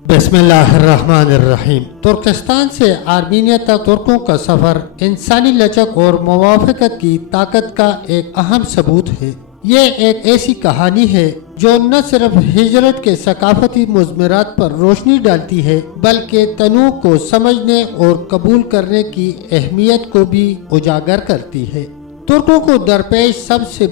بسم اللہ الرحمن الرحیم۔ ترکستان سے آرمینیا تک ترکوں کا سفر انسانی لچک اور موافقت کی طاقت کا ایک اہم ثبوت ہے۔ یہ ایک ایسی کہانی ہے جو نہ صرف ہجرت کے ثقافتی مضمرات پر روشنی ڈالتی ہے بلکہ تنوع کو سمجھنے اور قبول کرنے کی اہمیت کو بھی اجاگر کرتی ہے۔ ترکوں کو درپیش سب سے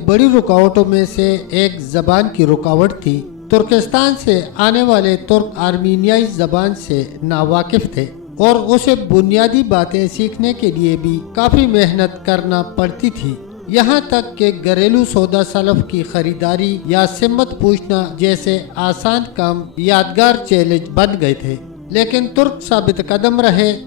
بڑی رکاوٹوں میں سے ایک زبان کی رکاوٹ تھی۔ ترکستان سے آنے والے ترک آرمینیائی زبان سے ناواقف تھے اور اسے بنیادی باتیں سیکھنے کے لیے بھی کافی محنت کرنا پڑتی تھی، یہاں تک کہ گھریلو سودا سلف کی خریداری یا سمت پوچھنا جیسے آسان کام یادگار چیلنج بن گئے تھے۔ لیکن ترک ثابت قدم رہے،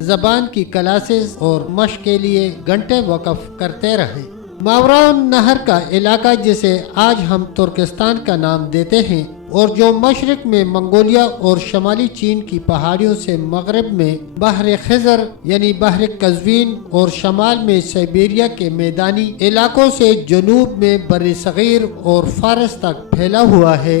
زبان کی کلاسز اور مشق کے لیے گھنٹے وقف کرتے رہے۔ ماوراء النہر کا علاقہ جسے آج ہم ترکستان کا نام دیتے ہیں اور جو مشرق میں منگولیا اور شمالی چین کی پہاڑیوں سے مغرب میں بحر خزر یعنی بحر قزوین اور شمال میں سائبیریا کے میدانی علاقوں سے جنوب میں بر صغیر اور فارس تک پھیلا ہوا ہے،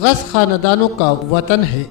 غز خاندانوں کا وطن ہے۔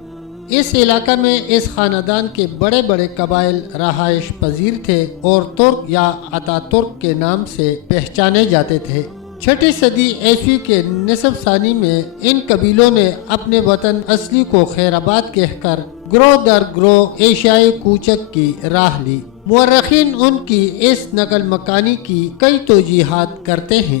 اس علاقہ میں اس خاندان کے بڑے بڑے قبائل رہائش پذیر تھے اور ترک یا اتا ترک کے نام سے پہچانے جاتے تھے۔ چھٹی صدی عیسوی کے نصف ثانی میں ان قبیلوں نے اپنے وطن اصلی کو خیر آباد کہہ کر گروہ در گروہ ایشیائی کوچک کی راہ لی۔ مورخین ان کی اس نقل مکانی کی کئی توجیحات کرتے ہیں۔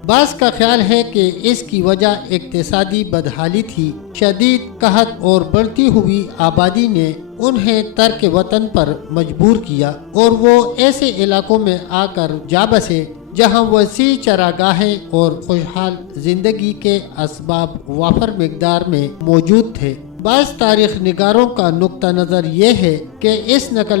بعض کا خیال ہے کہ اس کی وجہ اقتصادی بدحالی تھی۔ شدید قحط اور بڑھتی ہوئی آبادی نے انہیں ترک وطن پر مجبور کیا اور وہ ایسے علاقوں میں آ کر جا بسے جہاں وسیع چراگاہیں اور خوشحال زندگی کے اسباب وافر مقدار میں موجود تھے۔ بعض تاریخ نگاروں کا نقطہ نظر یہ ہے کہ اس نقل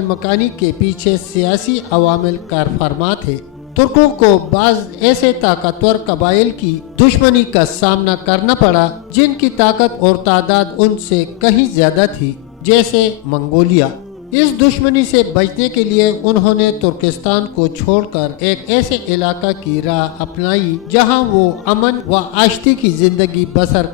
مکانی کے پیچھے سیاسی عوامل کارفرما تھے۔ ترکوں کو بعض ایسے طاقتور قبائل کی دشمنی کا سامنا کرنا پڑا جن کی طاقت اور تعداد ان سے کہیں زیادہ تھی، جیسے منگولیا۔ اس دشمنی سے بچنے کے لیے انہوں نے ترکستان کو چھوڑ کر ایک ایسے علاقہ کی راہ اپنائی جہاں وہ امن و آشتی کی زندگی بسر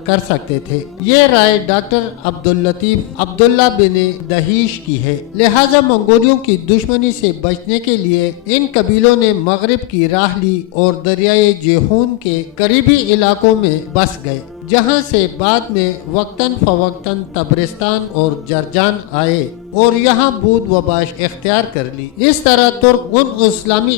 کر سکتے تھے۔ یہ رائے ڈاکٹر عبداللطیف عبداللہ بن دہیش کی ہے۔ لہٰذا منگولیوں کی دشمنی سے بچنے کے لیے ان قبیلوں نے مغرب کی راہ لی اور دریائے جیہون کے قریبی علاقوں میں بس گئے، جہاں سے بعد میں وقتاً فوقتاً تبرستان اور جرجان آئے اور یہاں بود و باش اختیار کر لی۔ اس طرح ترک ان اسلامی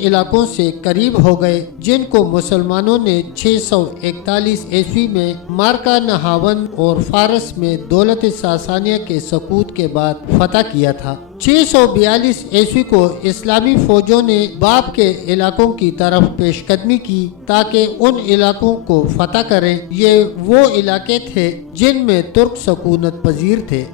علاقوں سے قریب ہو گئے جن کو مسلمانوں نے 641 عیسوی میں مارکا نہاون اور فارس میں دولت ساسانیہ کے سقوط کے بعد فتح کیا تھا۔ 642 عیسوی کو اسلامی فوجوں نے باب کے علاقوں کی طرف پیش قدمی کی تاکہ ان علاقوں کو فتح کریں۔ یہ وہ علاقے تھے جن میں ترک سکونت پذیر تھے۔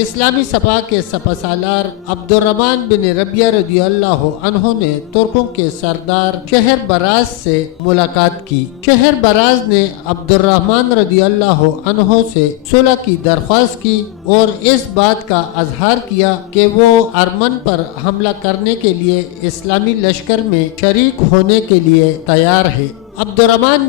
اسلامی سپاہ کے سپہ سالار عبد الرحمن بن ربیعہ رضی اللہ عنہ نے ترکوں کے سردار شہر براز سے ملاقات کی۔ شہر براز نے عبد الرحمن رضی اللہ عنہ سے صلح کی درخواست کی اور اس بات کا اظہار کیا کہ وہ ارمن پر حملہ کرنے کے لیے اسلامی لشکر میں شریک ہونے کے لیے تیار ہے۔ عبد الرحمن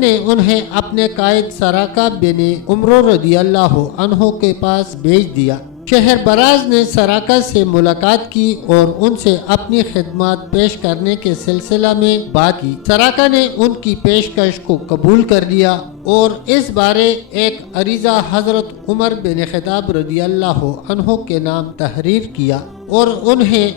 نے انہیں اپنے قائد سراقہ بن عمرو رضی اللہ عنہ کے پاس بھیج دیا۔ شہر براز نے سراقہ سے ملاقات کی اور ان سے اپنی خدمات پیش کرنے کے سلسلہ میں بات کی۔ سراقہ نے ان کی پیشکش کو قبول کر لیا اور اس بارے ایک عریضہ حضرت عمر بن خطاب رضی اللہ عنہ کے نام تحریر کیا اور انہیں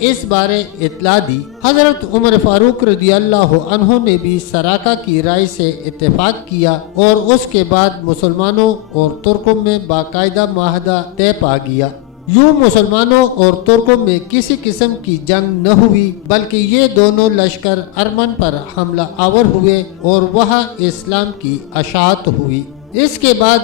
اس بارے اطلاع دی۔ حضرت عمر فاروق رضی اللہ عنہ نے بھی سراقہ کی رائے سے اتفاق کیا اور اس کے بعد مسلمانوں اور ترکوں میں باقاعدہ معاہدہ طے پا گیا۔ یوں مسلمانوں اور ترکوں میں کسی قسم کی جنگ نہ ہوئی بلکہ یہ دونوں لشکر ارمن پر حملہ آور ہوئے اور وہاں اسلام کی اشاعت ہوئی۔ اس کے بعد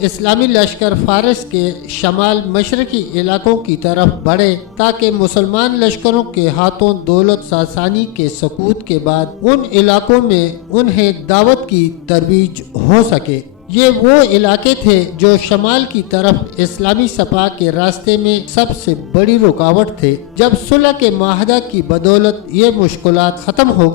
اسلامی لشکر فارس کے شمال مشرقی علاقوں کی طرف بڑھے تاکہ مسلمان لشکروں کے ہاتھوں دولت ساسانی کے سقوط کے بعد ان علاقوں میں انہیں دعوت کی ترویج ہو سکے۔ یہ وہ علاقے تھے جو شمال کی طرف اسلامی سپاہ کے راستے میں سب سے بڑی رکاوٹ تھے۔ جب صلح کے معاہدہ کی بدولت یہ مشکلات ختم ہو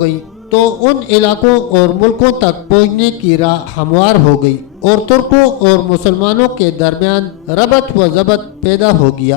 گئی تو ان علاقوں اور ملکوں تک پہنچنے کی راہ ہموار ہو گئی اور ترکوں اور مسلمانوں کے درمیان ربط و ضبط پیدا ہو گیا۔